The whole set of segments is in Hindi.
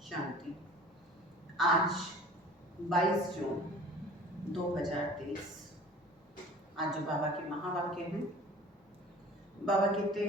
शांति। आज 22 जून 2023। आज जो बाबा के महावाक्य हैं, बाबा कहते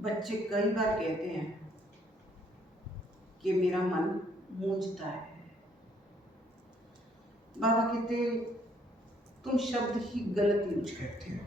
बच्चे कई बार कहते हैं कि मेरा मन मूंझता है। बाबा कहते तुम शब्द ही गलत यूज करते हो।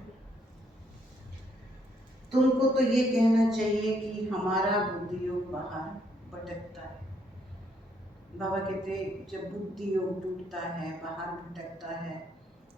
तुमको तो ये कहना चाहिए कि हमारा बुद्धि योग बाहर भटकता है। बाबा कहते जब बुद्धि योग टूटता है, बाहर भटकता है,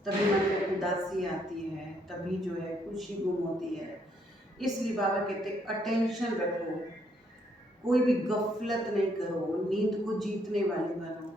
तभी मन में उदासी आती है, तभी जो है खुशी गुम होती है। इसलिए बाबा कहते अटेंशन रखो, कोई भी गफलत नहीं करो, नींद को जीतने वाले बनो।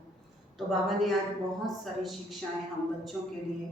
तो बाबा ने आज बहुत सारी शिक्षाएं हम बच्चों के लिए,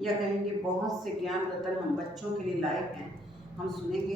या कहेंगे बहुत से ज्ञान रतन हम बच्चों के लिए लाए हैं। हम सुनेंगे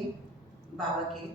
बाबा के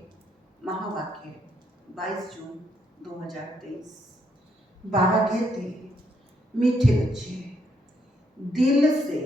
महावाक्य 22 जून 2023। बाबा कहते मीठे बच्चे, दिल से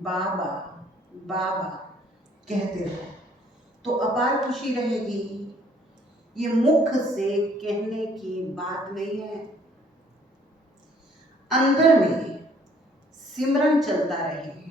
बाबा बाबा कहते रहो तो अपार खुशी रहेगी। ये मुख से कहने की बात नहीं है। अंदर में सिमरन चलता रहे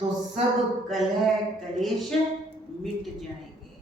तो सब कलह कलेश मिट जाएंगे।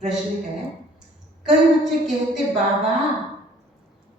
प्रश्न है, कई बच्चे कहते बाबा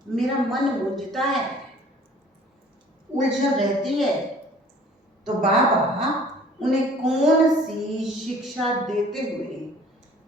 मेरा मन मूंझता है, उलझन रहती है। तो बाबा उन्हें कौन सी शिक्षा देते हुए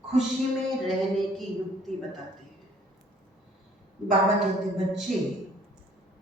खुशी में रहने की युक्ति बताते हैं? बाबा कहते बच्चे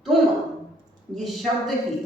तुम ये शब्द ही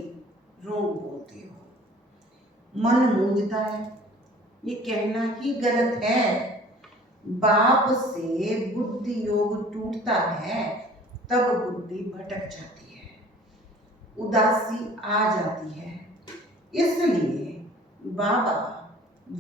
रोग बोलते हो। मन मूंझता है, ये कहना ही गलत है। बाप से बुद्धि योग टूटता है, तब बुद्धि भटक जाती है, उदासी आ जाती है। इसलिए बाबा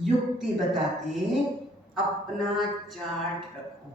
युक्ति बताते अपना चार्ट रखो।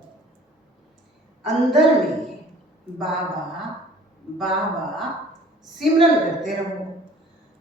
अंदर में बाबा बाबा सिमरन करते रहो।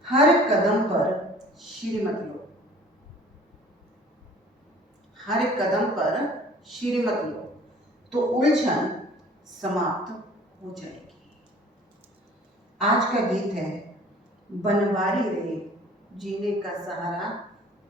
हर कदम पर श्रीमत लो, हर कदम पर श्रीमत लो तो उलझन समाप्त हो जाएगी। आज का गीत है, बनवारी रे जीने का सहारा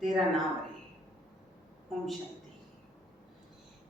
तेरा नाम रे। ओम शांति।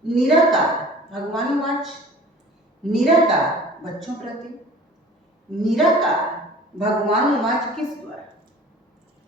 निराकार भगवानुवाच, निराकार बच्चों प्रति, निराकार भगवानुवाच किस द्वारा?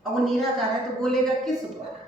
अब वो निराकार है तो बोलेगा किस द्वारा?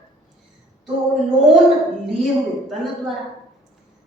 तो लोन लिए हुए तन द्वारा।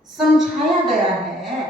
समझाया गया है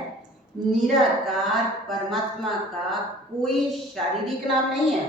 निराकार परमात्मा का कोई शारीरिक नाम नहीं है।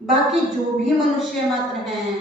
बाकी जो भी मनुष्य मात्र हैं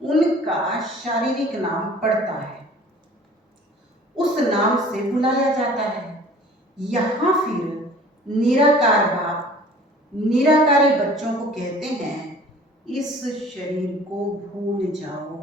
उनका शारीरिक नाम पड़ता है, उस नाम से बुलाया जाता है। यहाँ फिर निराकार बाप निराकारी बच्चों को कहते हैं इस शरीर को भूल जाओ।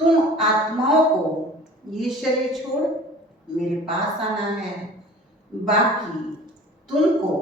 तुम आत्माओं को ये शरीर छोड़ मेरे पास आना है। बाकी तुमको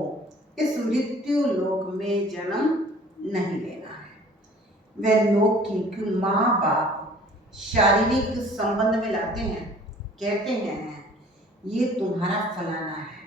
इस मृत्यु लोक में जन्म नहीं लेना है। वह लौकिक माँ बाप शारीरिक संबंध में लाते हैं, कहते हैं ये तुम्हारा फलाना है,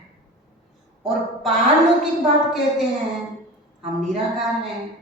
और पारलौकिक बाप कहते हैं हम निराकार हैं,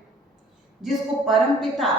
जिसको परम पिता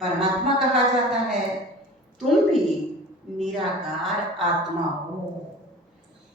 परमात्मा कहा जाता है। तुम भी निराकार आत्मा हो।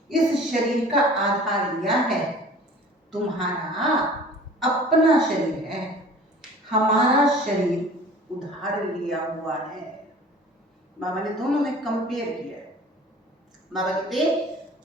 इस शरीर का आधार लिया है, तुम्हारा अपना शरीर है, हमारा शरीर उधार लिया हुआ है। बाबा ने दोनों में कंपेयर किया है। बाबा कहते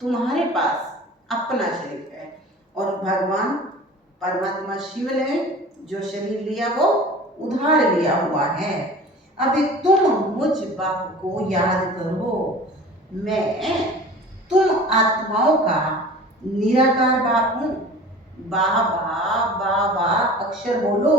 तुम्हारे पास अपना शरीर है और भगवान परमात्मा शिव ने जो शरीर लिया वो उधार लिया हुआ है। अभी तुम मुझ बाप को याद करो, मैं तुम आत्माओं का निराकार बाप हूँ। बाबा बाबा अक्षर बोलो।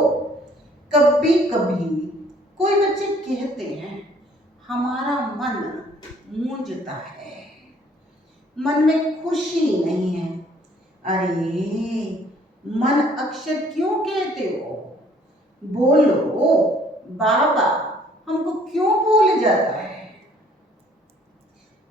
कभी कभी कोई बच्चे कहते हैं हमारा मन मूंझता है, मन में खुशी नहीं है। अरे मन अक्षर क्यों कहते हो? बोलो बाबा हमको क्यों भूल जाता है?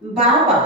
बाबा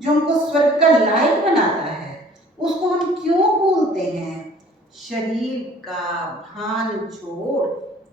जो हमको स्वर्ग का लायक बनाता है उसको हम क्यों भूलते हैं? शरीर का भान छोड़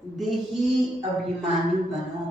देही अभिमानी बनो।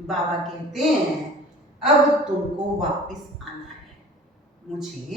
बाबा कहते हैं अब तुमको वापस आना है, मुझे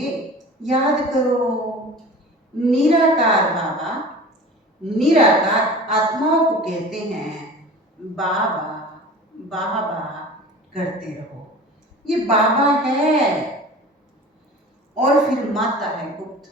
याद करो। निराकार बाबा निराकार आत्माओं को कहते हैं बाबा बाबा करते रहो। ये बाबा है और फिर माता है गुप्त।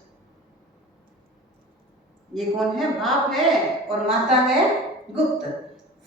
ये कौन है? बाप है और माता है गुप्त।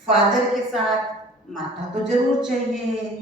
फादर के साथ माता तो जरूर चाहिए।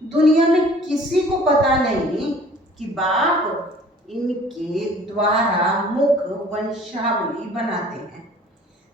दुनिया में किसी को पता नहीं कि बाप इनके द्वारा मुख वंशावली बनाते हैं,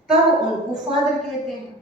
तब उनको फादर कहते हैं।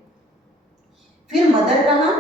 फिर मदर कहाँ?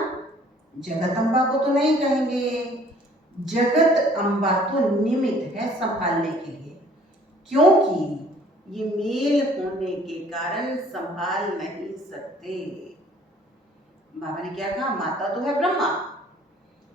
जगत अम्बा को तो नहीं कहेंगे। जगत अम्बा तो निमित्त है संभालने के लिए, क्योंकि ये मेल होने के कारण संभाल नहीं सकते। बाबा ने क्या कहा? माता तो है ब्रह्मा,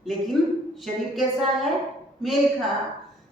लेकिन शरीर कैसा है? मेल का।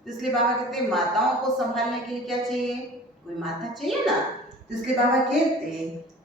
तो इसलिए बाबा कहते हैं माताओं को संभालने के लिए क्या चाहिए? कोई माता चाहिए ना। तो इसलिए बाबा कहते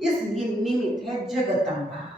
इसलिए निमित्त है जगदम्बा।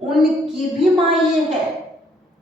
उनकी भी माँ ये है,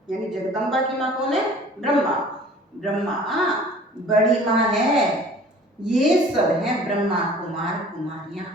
यानी जगदम्बा की माँ कौन है? ब्रह्मा। ब्रह्मा बड़ी माँ है। ये सब है ब्रह्मा कुमार कुमारियां।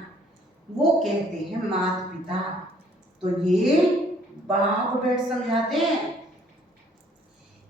वो कहते हैं माता पिता। तो ये बाप बैठ समझाते हैं।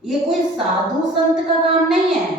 ये कोई साधु संत का काम नहीं है।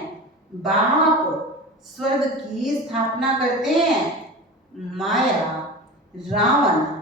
बाप स्वर्ग की स्थापना करते हैं। माया रावण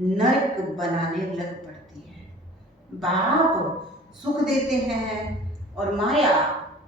नरक बनाने लग पड़ती है। बाप सुख देते हैं और माया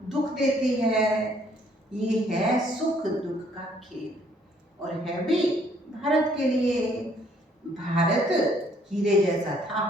दुख देती है। ये है सुख दुख का खेल और है भी भारत के लिए। भारत हीरे जैसा था,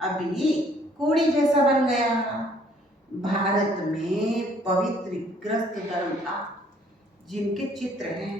अभी कोड़ी जैसा बन गया। भारत में पवित्र ग्रस्त धर्म था जिनके चित्र हैं।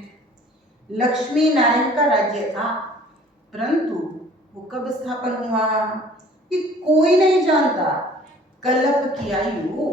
लक्ष्मी नारायण का राज्य था, परंतु वो कब स्थापन हुआ ये कोई नहीं जानता। कल्प की आयु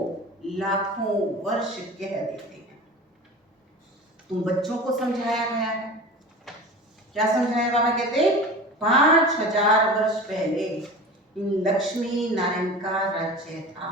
लाखों वर्ष कह देते हैं। तुम बच्चों को समझाया गया है। क्या समझाया? बाबा कहते 5000 वर्ष पहले इन लक्ष्मी नारायण का राज्य था।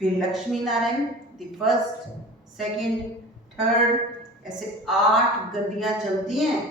फिर Lakshmi Narayan the first, second, third, ऐसे 8 गद्दियां चलती हैं।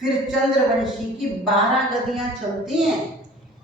फिर चंद्रवंशी की 12 गद्दियां चलती हैं।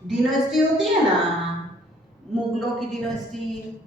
डिनोस्टी होती है ना, मुगलों की डिनोस्टी,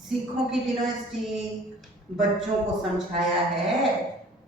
सिखों की डिनोस्टी। बच्चों को समझाया है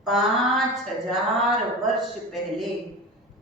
5000 वर्ष पहले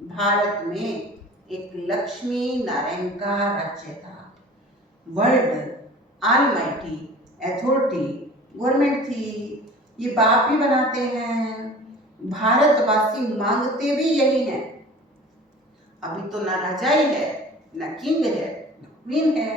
भारत में एक लक्ष्मी नारायण का राज्य था। वर्ल्ड ऑलमाइटी अथॉरिटी गवर्नमेंट थी। ये बाप ही बनाते हैं। भारतवासी मांगते भी यही है। अभी तो ना राजा ही है, ना किंग है, ना क्वीन है।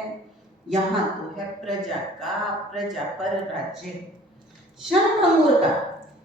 यहाँ तो है प्रजा का प्रजा पर राज्य। क्षणभंगुर का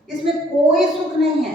इसमें कोई सुख नहीं है।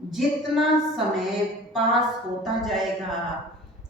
जितना समय पास होता जाएगा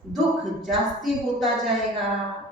दुख जास्ती होता जाएगा।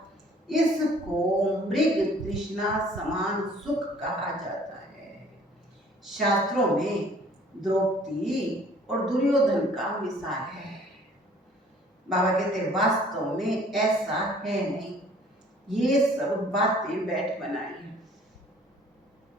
इसको मृग तृष्णा समान सुख कहा जाता है। शास्त्रों में द्रौपदी और दुर्योधन का मिसाल है। बाबा कहते वास्तव में ऐसा है नहीं, ये सब बातें बैठ बनाई है।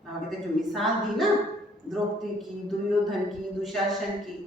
बाबा कहते जो मिसाल दी ना द्रौपदी की, दुर्योधन की, दुशासन की,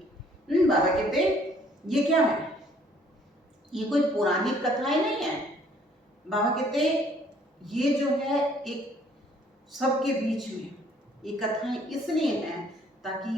बाबा कहते ये क्या है? ये कोई पौराणिक कथाएं नहीं है। बाबा कहते ये जो है एक सबके बीच में ये कथाएं इसलिए हैं ताकि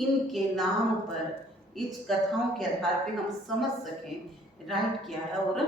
इनके नाम पर, इस कथाओं के आधार पे हम समझ सकें राइट क्या है और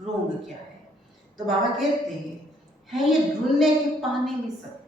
रॉन्ग क्या है। तो बाबा कहते हैं ये ढूंढने के पाने में सब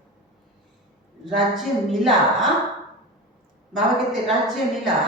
राज्य मिला। बाबा कहते राज्य मिला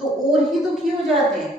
तो और ही दुखी हो जाते हैं।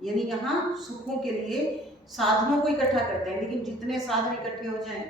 यानी यहाँ सुखों के लिए साधनों को इकट्ठा करते हैं, लेकिन जितने साधन इकट्ठे हो जाएं,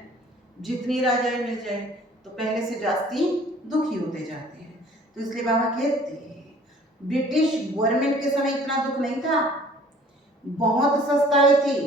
जितनी राजाएं मिल जाए तो पहले से जास्ती दुखी होते जाते हैं। तो इसलिए बाबा कहते हैं ब्रिटिश गवर्नमेंट के समय इतना दुख नहीं था, बहुत सस्ताई थी।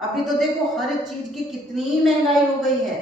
अभी तो देखो हर चीज की कितनी महंगाई हो गई है।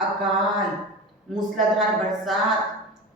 अकाल, मूसलाधार बरसात,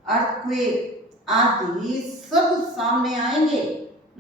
अर्थक्वेक आदि सब सामने आएंगे।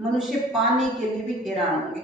मनुष्य पाने के लिए भी हैरान होंगे।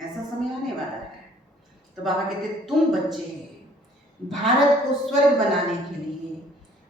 ऐसा समय आने वाला है। तो बाबा कहते तुम बच्चे भारत को स्वर्ग बनाने के लिए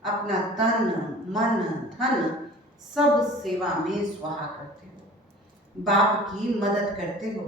अपना तन मन धन सब सेवा में स्वाहा करते हो, बाप की मदद करते हो।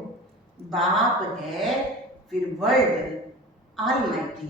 बाप है फिर world almighty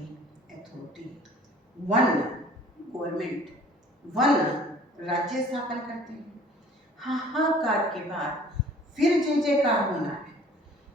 authority, one government, one राज्य स्थापन करते हैं। हाहाकार के बाद फिर जय जयकार होना है।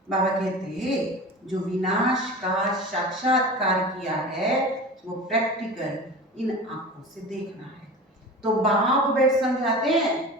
बाबा कहते जो विनाश का साक्षात्कार किया है वो प्रैक्टिकल इन आंखों से देखना है। तो बाप बैठ समझाते हैं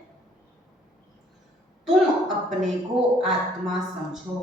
तुम अपने को आत्मा समझो,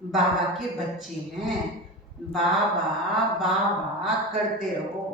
बाबा के बच्चे हैं, बाबा बाबा करते रहो।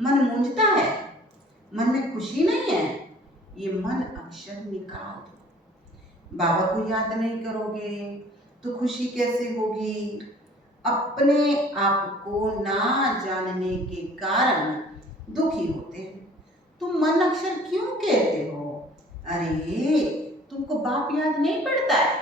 मन मूंझता है, मन में खुशी नहीं है, ये मन अक्षर निकाल दो। बाबा को याद नहीं करोगे तो खुशी कैसे होगी? अपने आप को ना जानने के कारण दुखी होते हैं। तुम मन अक्षर क्यों कहते हो? अरे तुमको बाप याद नहीं पड़ता है?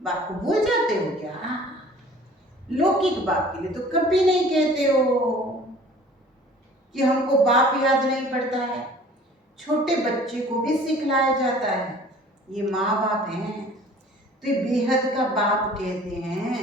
बाप को भूल जाते हो क्या? लौकिक बाप के लिए तो कभी नहीं कहते हो कि हमको बाप याद नहीं पड़ता है। छोटे बच्चे को भी सिखलाया जाता है, ये माँ बाप हैं तो ये बेहद का बाप कहते हैं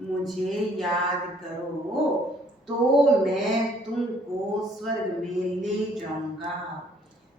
मुझे याद करो तो मैं तुमको स्वर्ग में ले जाऊंगा।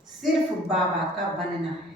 सिर्फ बाबा का बनना है।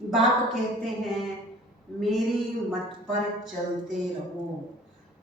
बाप कहते हैं मेरी मत पर चलते रहो।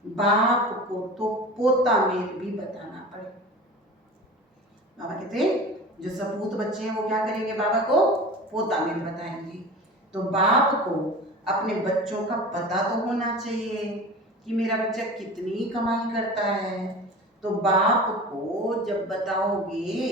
बाप को तो पोता मेल भी बताना पड़े। बाबा कहते हैं जो सपूत बच्चे हैं वो क्या करेंगे? बाबा को पोता मेल बताएंगे। तो बाप को अपने बच्चों का पता तो होना चाहिए कि मेरा बच्चा कितनी कमाई करता है। तो बाप को जब बताओगे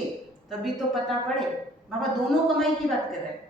तभी तो पता पड़े। बाबा दोनों कमाई की बात कर रहे हैं,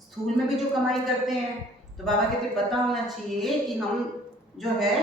स्थूल में भी जो कमाई करते हैं। तो बाबा कहते पता होना चाहिए कि हम जो है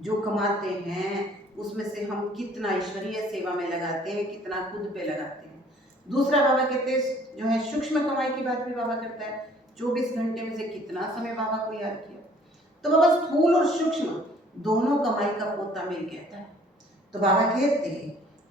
जो कमाते हैं उसमें से हम कितना ईश्वरीय सेवा में लगाते हैं, कितना खुद पे लगाते हैं। दूसरा बाबा कहते जो है सूक्ष्म कमाई की बात भी बाबा करता है, 24 घंटे में से कितना समय बाबा को याद किया। तो बाबा स्थूल और सूक्ष्म दोनों कमाई का पोता मेल कहता है। तो बाबा कहते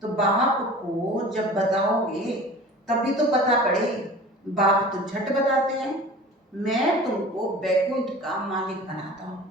तो बाप को जब बताओगे तभी तो पता पड़े। बाप तो झट बताते हैं मैं तुमको बैकुंठ का मालिक बनाता हूँ।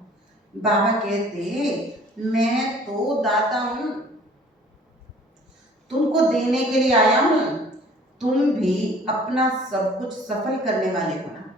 बाबा कहते मैं तो दाता हूँ, तुमको देने के लिए आया हूँ, तुम भी अपना सब कुछ सफल करने वाले हो ना।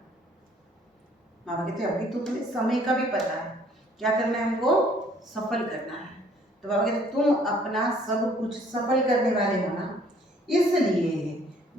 बाबा कहते अभी तो तुम्हें समय का भी पता है, क्या करना है? हमको सफल करना है। तो बाबा कहते तुम अपना सब कुछ सफल करने वाले हो ना, इसलिए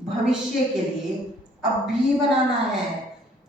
भविष्य के लिए अभी बनाना है।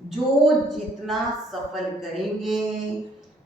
जो जितना सफल करेंगे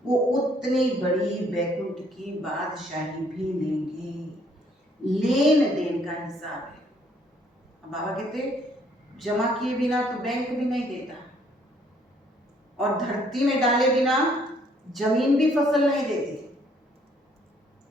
वो उतनी बड़ी बैकुंठ की बादशाही भी लेंगे। लेन देन का हिसाब है। अब बाबा कहते जमा किए बिना तो बैंक भी नहीं देता, और धरती में डाले बिना जमीन भी फसल नहीं देती।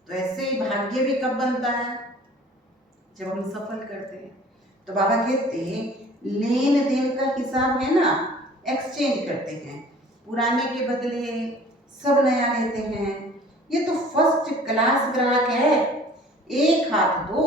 तो ऐसे ही भाग्य भी कब बनता है? जब हम सफल करते हैं। तो बाबा कहते लेन देन का हिसाब है ना, एक्सचेंज करते हैं, पुराने के बदले सब नया लेते हैं। ये तो फर्स्ट क्लास ग्राहक है, एक हाथ दो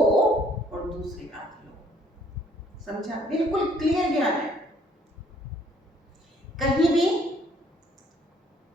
और दूसरे हाथ लो। समझा? बिल्कुल क्लियर ज्ञान है, कहीं भी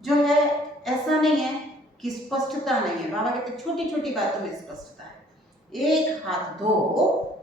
जो है ऐसा नहीं है कि स्पष्टता नहीं है। बाबा कहते छोटी छोटी बातों में स्पष्टता है। एक हाथ दो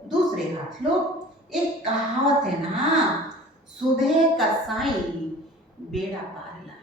दूसरे हाथ लो। एक कहावत है ना, सुबह का साईं बेड़ा पार लाई।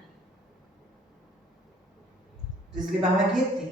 तो इसलिए बाबा कहते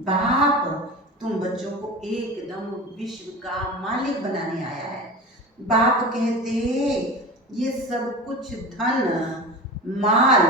बाप तुम बच्चों को एकदम विश्व का मालिक बनाने आया है। बाप कहते ये सब कुछ धन माल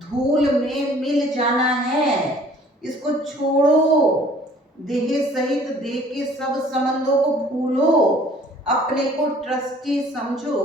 धूल में मिल जाना है, इसको छोड़ो। देह सहित देह के सब संबंधों को भूलो, अपने को ट्रस्टी समझो।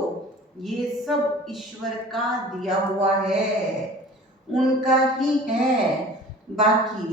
ये सब ईश्वर का दिया हुआ है, उनका ही है। बाकी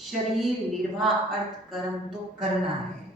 शरीर निर्वाह अर्थ कर्म तो करना है।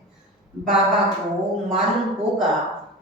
बाबा को मालूम होगा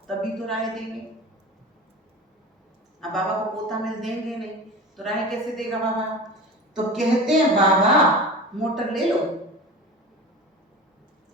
तभी तो राय देंगे। अब बाबा को पोता मिल देंगे नहीं तो राय कैसे देगा बाबा? तो कहते हैं बाबा मोटर ले लो।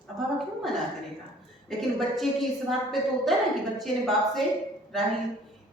अब बाबा क्यों मना करेगा? लेकिन बच्चे की इस बात पे तो होता है ना कि बच्चे ने बाप से राय ली।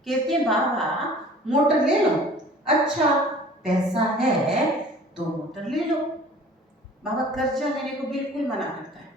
कहते हैं बाबा मोटर ले लो। अच्छा पैसा है तो मोटर ले लो। बाबा कर्जा लेने को बिल्कुल मना करता है,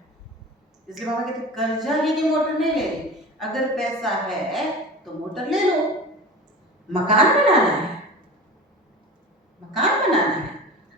इसलिए बाबा कहते कर्जा लेके मोटर नहीं लेनी, अगर पैसा है तो मोटर ले लो। मकान बनाना है, मकान बनाना है,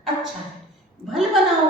अच्छा है भले बनाओ,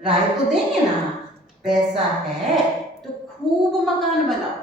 राय तो देंगे ना। पैसा है तो खूब मकान बनाओ,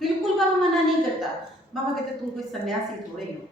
बिल्कुल बाबा मना नहीं करता। बाबा कहते तुम कोई सन्यासी थोड़े हो,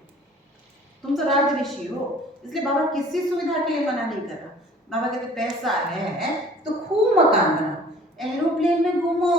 तुम तो राज ऋषि हो, इसलिए बाबा किसी सुविधा के लिए मना नहीं कर रहा। बाबा कहते पैसा है तो खूब मकान बनाओ, एरोप्लेन में घूमो,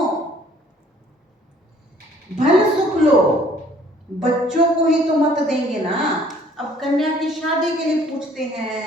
भल सुख लो। बच्चों को ही तो मत देंगे ना। अब कन्या की शादी के लिए पूछते हैं,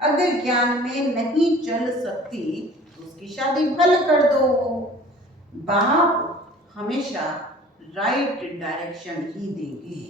अगर ज्ञान में नहीं चल सकती तो उसकी शादी भल कर दो। बाप हमेशा राइट डायरेक्शन ही देंगे।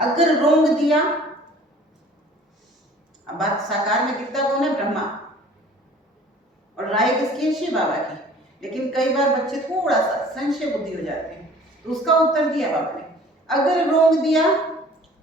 अगर रोंग दिया, अब बात साकार में दिखता कौन है? ब्रह्मा, और राय किसकी है? शिव बाबा की। लेकिन कई बार बच्चे थोड़ा सा संशय बुद्धि हो जाते हैं, तो उसका उत्तर दिया बाबा ने, अगर रोंग दिया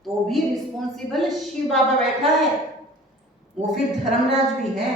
तो भी रिस्पॉन्सिबल शिव बाबा बैठा है, वो फिर धर्मराज भी है।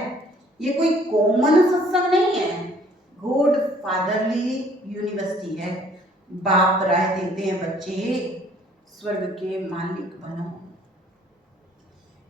ये कोई कॉमन सत्संग नहीं है, गॉड फादरली यूनिवर्सिटी है। बाप राय देते हैं बच्चे स्वर्ग के मालिक बनो,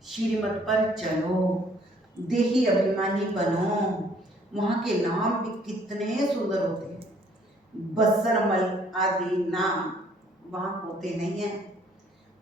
श्रीमत पर चलो, देही अभिमानी बनो। वहां के नाम भी कितने सुंदर होते हैं, बसरमल आदि नाम वहां होते नहीं है।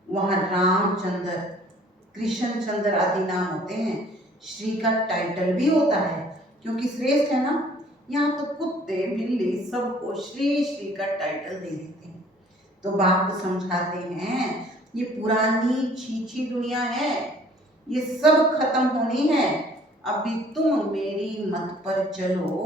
वहां रामचंद्र, कृष्णचंद्र आदि नाम होते हैं। श्री का टाइटल भी होता है क्योंकि श्रेष्ठ है ना। यहाँ तो कुत्ते बिल्ली सबको श्री श्री का टाइटल दे देते हैं। तो बाप समझाते हैं ये पुरानी छीछी दुनिया है, ये सब खत्म होनी है। अभी तुम मेरी मत पर चलो।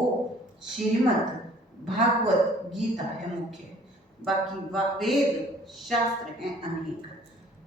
श्रीमद् भागवत गीता है मुख्य, बाकी वेद शास्त्र हैं अनेक।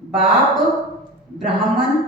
बाप ब्राह्मण,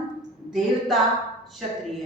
देवता, क्षत्रिय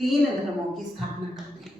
तीन धर्मों की स्थापना करते हैं।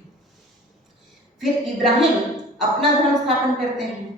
फिर इब्राहिम अपना धर्म स्थापन करते हैं,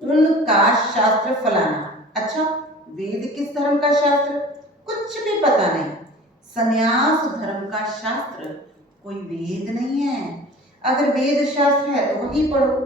उनका शास्त्र फलाना। अच्छा वेद किस धर्म का शास्त्र? कुछ भी पता नहीं। संन्यास धर्म का शास्त्र कोई वेद नहीं है। अगर वेद शास्त्र है तो वही पढ़ो,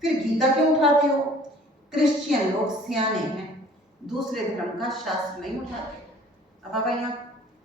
फिर गीता क्यों उठाते हो? क्रिश्चियन लोग सियाने हैं, दूसरे धर्म का शास्त्र नहीं उठाते। अब बाबा यहाँ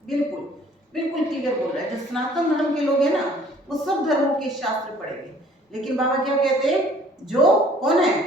बिल्कुल बिल्कुल क्लियर बोल रहा है, जो सनातन धर्म के लोग हैं ना वो सब धर्मों के शास्त्र पढ़ेंगे। लेकिन बाबा क्या कहते हैं, जो कौन है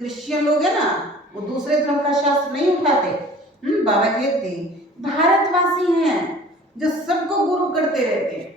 क्रिश्चियन लोग है ना वो दूसरे धर्म का शास्त्र नहीं उठाते। बाबा कहते भारतवासी हैं जो सबको गुरु करते रहते हैं।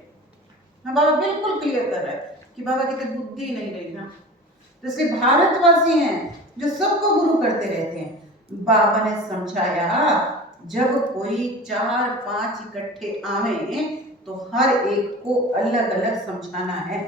हाँ बाबा बिल्कुल क्लियर कर रहा है कि बाबा कहते बुद्धि नहीं रही ना, तो इसलिए भारतवासी हैं जो सबको गुरु करते रहते हैं। बाबा ने समझाया जब कोई 4-5 इकट्ठे आवे तो हर एक को अलग अलग समझाना है,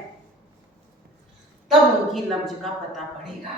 तब उनकी नब्ज का पता पड़ेगा।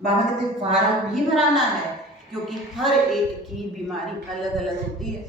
बाबा कहते फार्म भी भराना है क्योंकि हर एक की बीमारी अलग अलग होती है।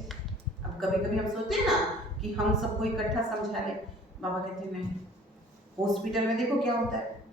अब कभी कभी हम सोचते हैं ना कि हम सबको इकट्ठा समझा ले, बाबा कहते नहीं। हॉस्पिटल में देखो क्या होता है,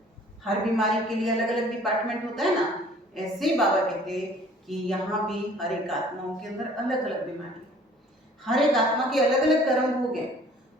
हर बीमारी के लिए अलग अलग डिपार्टमेंट होता है ना, ऐसे ही बाबा कहते कि यहाँ भी हर एक आत्माओं के अंदर अलग अलग बीमारी, हर एक आत्मा के अलग अलग कर्म हो गए,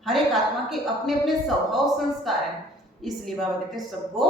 हर एक आत्मा के अपने अपने स्वभाव संस्कार हैं, इसलिए बाबा कहते सबको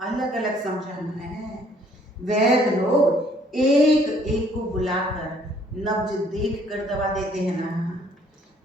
अलग अलग समझाना है। वैद लोग एक एक को बुलाकर नब्ज देख कर दवा देते हैं ना,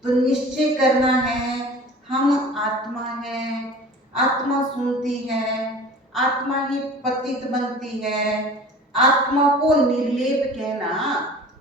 तो निश्चय करना है हम आत्मा है, आत्मा सुनती है, आत्मा ही पतित बनती है। आत्मा को निर्लेप कहना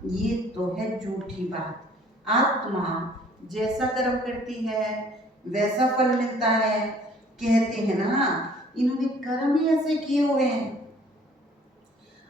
ये तो है झूठी बात। आत्मा जैसा कर्म करती है वैसा फल मिलता है। कहते हैं ना इन्होंने कर्म ही ऐसे किए हुए हैं।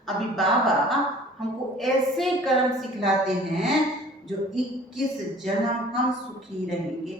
अभी बाबा हमको ऐसे कर्म सिखलाते हैं जो 21 जन्म हम सुखी रहेंगे।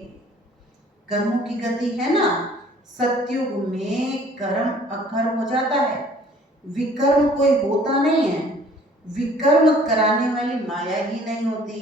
कर्मों की गति है ना, सतयुग में कर्म अकर्म हो जाता है, विकर्म कोई होता नहीं है। विकर्म कराने वाली माया ही नहीं होती,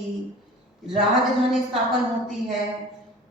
राजधानी स्थापन होती है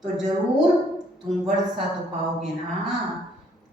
तो जरूर तुम वर्षा तो पाओगे ना।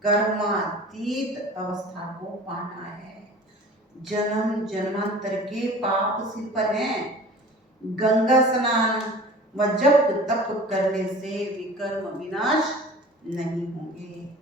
कर्मातीत अवस्था को पाना है। जन्म जन्मांतर के पाप सिर पर हैं। गंगा स्नान व जप तप करने से विकर्म विनाश नहीं होंगे।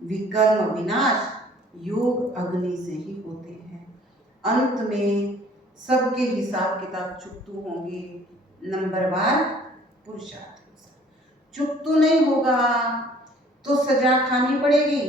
विकर्म विनाश योग अग्नि से ही होते हैं। अंत में सबके हिसाब किताब चुकतू होंगे, नंबरवार पुरुषार्थ। चुकतू नहीं होगा तो सजा खानी पड़ेगी।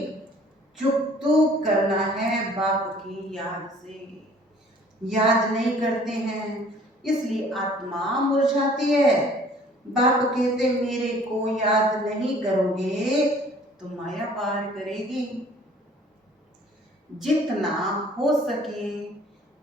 चुकतू करना है बाप की याद से। याद नहीं करते हैं इसलिए आत्मा मुरझाती है। बाप कहते मेरे को याद नहीं करोगे तो माया पार करेगी। जितना हो सके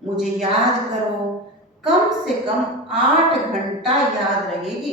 मुझे याद करो, कम से कम 8 घंटा याद रहेगी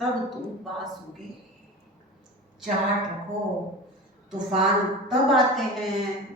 तब तुम पास होगे। चार्ट रखो, तूफान तब आते हैं,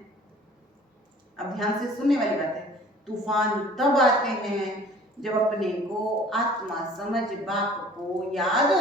अब ध्यान से सुनने वाली बात है, तूफान तब आते हैं जब अपने को आत्मा समझ बाप को याद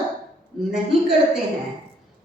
नहीं करते हैं।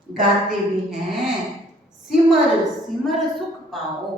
गाते भी हैं सिमर सिमर सुख पाओ,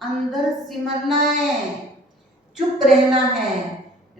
अंदर सिमरना है, चुप रहना है,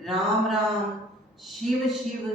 राम राम शिव शिव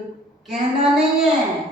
कहना नहीं है।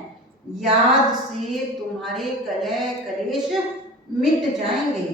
याद से तुम्हारे कलह कलेश मिट जाएंगे,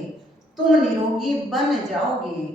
तुम निरोगी बन जाओगे।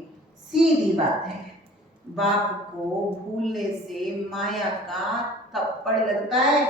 सीधी बात है। बाप को भूलने से माया का थप्पड़ लगता है।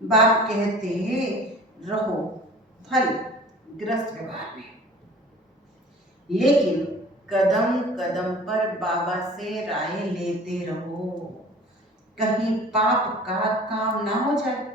बाप कहते रहो फल ग्रस्त व्यवहार में, लेकिन कदम कदम पर बाबा से राय लेते रहो, कहीं पाप का काम ना हो जाए।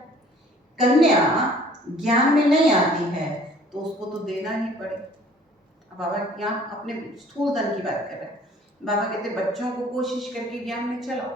कन्या ज्ञान में नहीं आती है तो उसको तो देना ही पड़े। अब बाबा यहाँ अपने स्थूल धन की बात कर रहे हैं। बाबा कहते बच्चों को कोशिश करके ज्ञान में चलाओ,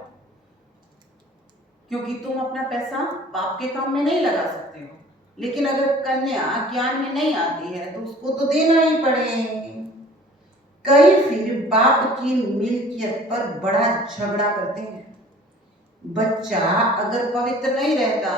क्योंकि तुम अपना पैसा बाप के काम में नहीं लगा सकते हो। लेकिन अगर कन्या ज्ञान में नहीं आती है तो उसको तो देना ही पड़े। कई फिर बाप की मिल्कियत पर बड़ा झगड़ा करते हैं। बच्चा अगर पवित्र नहीं रहता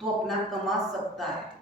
तो अपना कमा सकता है।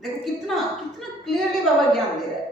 देखो कितना कितना क्लियरली बाबा ज्ञान दे रहा है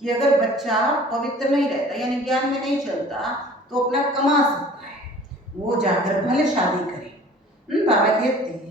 कि अगर बच्चा पवित्र नहीं रहता यानी ज्ञान में नहीं चलता तो अपना कमा सकता है, वो जाकर भले शादी करे। बाबा कहते हैं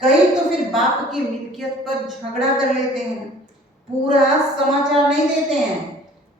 कई तो फिर बाप की मिल्कियत पर झगड़ा कर लेते हैं, पूरा समाचार नहीं देते हैं।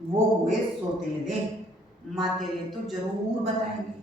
वो हुए सोतेले, मातेले तो जरूर बताएंगे।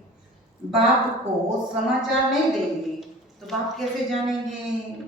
बाप को समाचार नहीं देंगे तो बाप कैसे जानेंगे।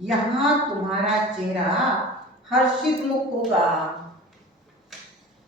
यहाँ तुम्हारा चेहरा हर्षित मुख होगा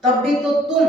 तब भी तो तुम,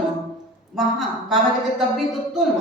वहां बाबा कहते तब भी तो तुम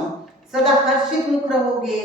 सदा हर्षित मुख रहोगे।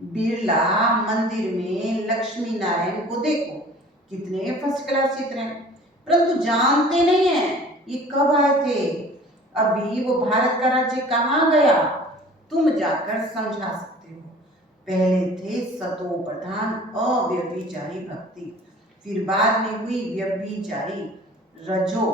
बिरला मंदिर में लक्ष्मी नारायण को देखो, कितने फर्स्ट क्लास चित्र हैं, परंतु जानते नहीं है ये कब आए थे। अभी वो भारत का राज्य कहाँ गया तुम जाकर समझा सकते हो। पहले थे सतो प्रधान अव्यभिचारी भक्ति, फिर बाद में हुई व्यभिचारी रजो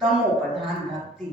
तमो प्रधान भक्ति,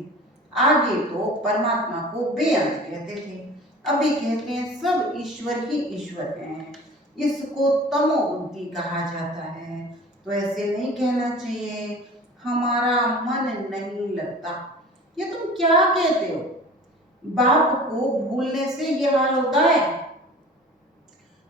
आगे तो परमात्मा को बेअंत कहते थे, अभी कहते हैं सब ईश्वर ही ईश्वर हैं। इसको तमो बुद्धि कहा जाता है। तो ऐसे नहीं कहना चाहिए हमारा मन नहीं लगता। ये तुम क्या कहते हो। बाप को भूलने से ये हाल होता है।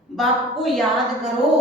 बाप को याद करो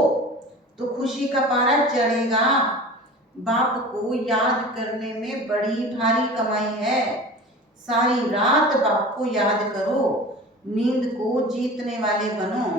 तो खुशी का पारा चढ़ेगा। बाप को याद करने में बड़ी भारी कमाई है। सारी रात बाप को याद करो, नींद को जीतने वाले बनो।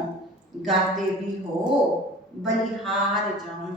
गाते भी हो बलिहार जाऊं।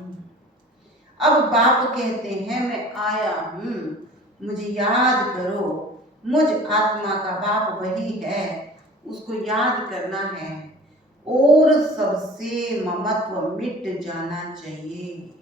अब बाप कहते हैं मैं आया हूं, मुझे याद करो। मुझ आत्मा का बाप वही है, उसको याद करना है और सबसे ममत्व मिट जाना चाहिए।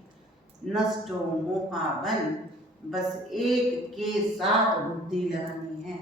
नष्टो मोहावन बस एक के साथ बुद्धि लगानी है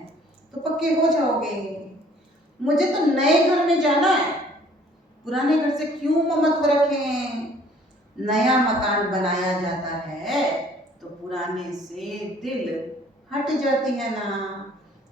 तो पक्के हो जाओगे। मुझे तो नए घर में जाना है, पुराने घर से क्यों ममत्व रखें। नया मकान बनाया जाता है तो पुराने से दिल हट जाती है ना।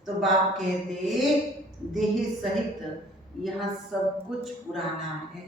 तो बाप कहते देह सहित यहाँ सब कुछ पुराना है।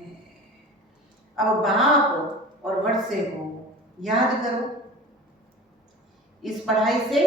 अब बाप और वर्षे को याद करो। इस पढ़ाई से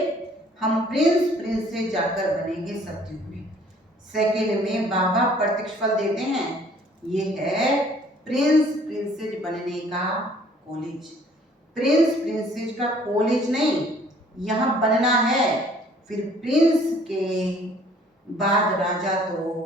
हम प्रिंस प्रिंसेस जाकर बनेंगे सत्युग में। सेकंड में बाबा प्रत्यक्ष फल देते हैं। ये है प्रिंस प्रिंसेस बनने का कॉलेज। प्रिंस प्रिंसेस का कॉलेज नहीं, यहाँ बनना है। फिर प्रिंस के बाद राजा तो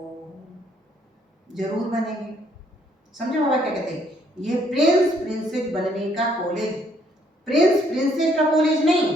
जरूर बनेंगे। समझो बाबा क्या कहते हैं? ये प्रिंस प्रिंसेस बनने का कॉलेज, प्रिंस प्रिंसेस का कॉलेज नहीं,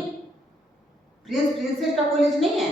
प्रिंस प्रिंसेस का कॉलेज नहीं है।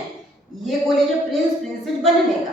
ये कॉलेज है प्रिंस प्रिंसेस बनने का।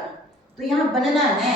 तो यहाँ बनना है,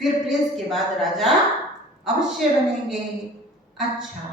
फिर प्रिंस के बाद राजा अवश्य बनेंगे। अच्छा,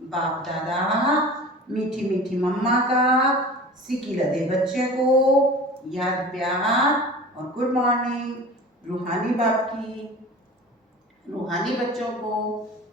बाप दादा मीठी मीठी मम्मा का सिकिला दे बच्चे को याद प्यार और गुड मॉर्निंग। रूहानी बाप की रूहानी बच्चों को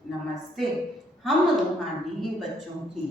नमस्ते। हम रूहानी बच्चों की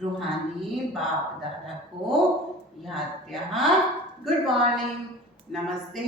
रूहानी बाप दादा को याद प्यार गुड मॉर्निंग नमस्ते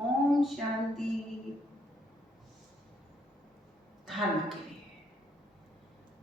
ओम शांति। धारणा के लिए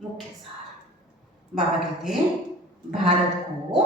मुख्य सार बाबा कहते हैं भारत को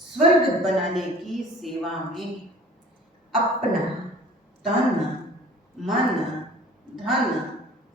स्वर्ग बनाने की सेवा में अपना तन मन धन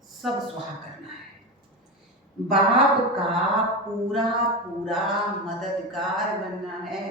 सब स्वाहा करना है। बाप का पूरा पूरा मददगार बनना है।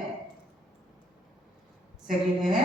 सेकंड है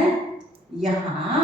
यहाँ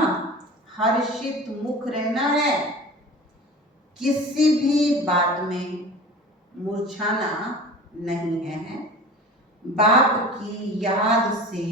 हर्षित मुख रहना है। किसी भी बात में मुरझाना नहीं है। बाप की याद से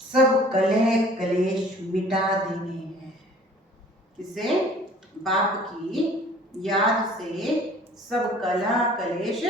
सब कलह कलेश मिटा देने हैं। किसे? बाप की याद से सब कलह कलेश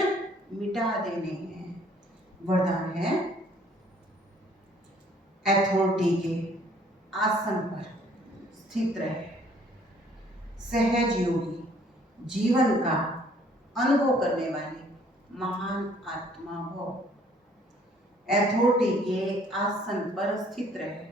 मिटा देने हैं। वरदान है अथॉरिटी के आसन पर स्थित रहे। सहज योगी जीवन का अनुभव करने वाले महान आत्मा हो। अथॉरिटी के आसन पर स्थित रहे।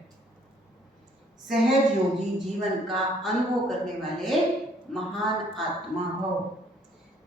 सहज योगी जीवन का अनुभव करने वाले महान आत्मा हो।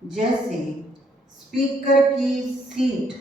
जैसे स्पीकर की सीट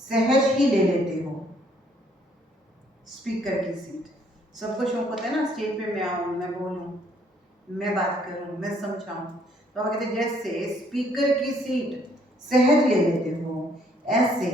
सहज ही ले लेते हो। स्पीकर की सीट सबको शौक होता है ना, स्टेज पे मैं आऊं, मैं बोलूं, मैं बात करूं, मैं समझाऊं। तो आप कहते हैं जैसे स्पीकर की सीट सहज ले लेते हो, ऐसे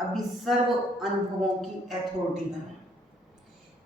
अभी सर्व अनुभवों की अथॉरिटी बनो।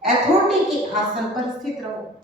अथॉरिटी के आसन पर स्थित रहो,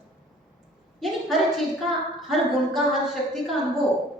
यानी हर चीज का, हर गुण का, हर शक्ति का अनुभव।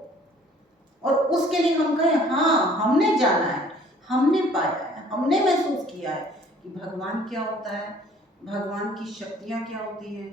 और उसके लिए हम कहें हाँ हमने जाना है, हमने पाया है, हमने महसूस किया है कि भगवान क्या होता है, भगवान की शक्तियाँ क्या होती हैं,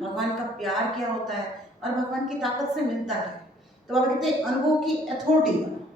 भगवान का प्यार क्या होता है और भगवान की ताकत से मिलता है। तो बाबा कहते अनुभव की अथॉरिटी बनो।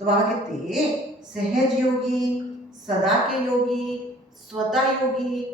तो बाबा कहते सहज योगी, सदा के योगी, स्वतः योगी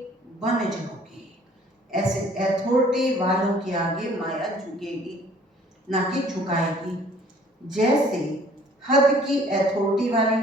बन जाओगे। ऐसे अथॉरिटी वालों के आगे माया झुकेगी, ना कि झुकाएगी। जैसे हद की अथॉरिटी वाले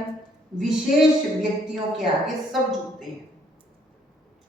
विशेष व्यक्तियों के आगे सब झुकते हैं।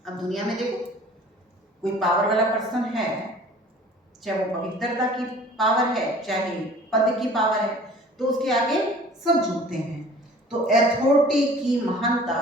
अब दुनिया में देखो, कोई पावर वाला पर्सन है, चाहे वो पवित्रता की पावर है, चाहे पद की पावर है, तो उसके आगे सब झुकते हैं। तो अथॉरिटी की महानता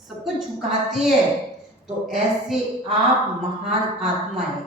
सबको झुकाती है। तो ऐसे आप महान आत्माएं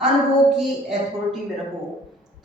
अनुभव की अथॉरिटी में रहो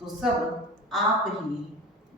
तो सब आप ही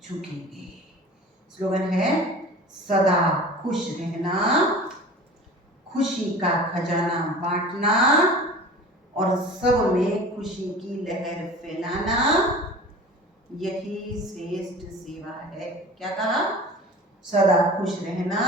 झुकेंगे। स्लोगन है सदा खुश रहना, खुशी का खजाना बांटना और सब में खुशी की लहर फैलाना, यही श्रेष्ठ सेवा है। क्या कहा? सदा खुश रहना,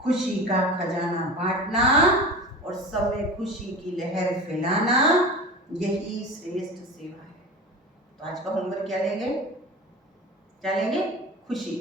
खुशी का खजाना बांटना और सब में खुशी की लहर फैलाना, यही श्रेष्ठ सेवा है। तो आज का होमवर्क क्या लेंगे? क्या लेंगे? खुशी।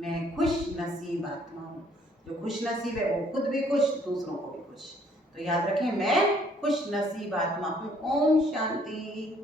मैं खुश नसीब आत्मा हूँ। जो खुश नसीब है वो खुद भी खुश, दूसरों को भी खुश। तो याद रखें, मैं खुश नसीब आत्मा हूँ। ओम शांति।